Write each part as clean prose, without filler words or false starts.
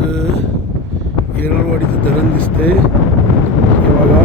असं येरळवाडीचं धरण दिसतंय. हे बघा,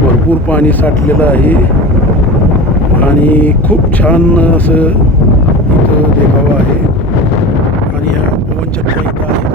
भरपूर पाणी साठलेलं आहे आणि खूप छान असं इथं देखावा आहे. आणि ह्या पवनचक्क्या इथं आहेत.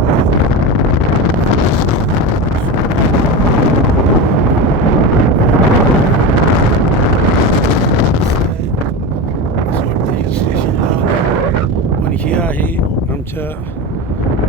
पण हे आहे आमच्या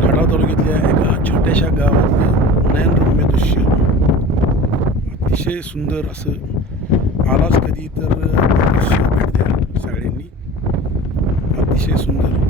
खटाव तालुक्यातल्या एका छोट्याशा गावातलं नयनरम्य दृश्य. अतिशय सुंदर असं. आलाच कधी तर दृश्य भेट द्या सगळ्यांनी. अतिशय सुंदर.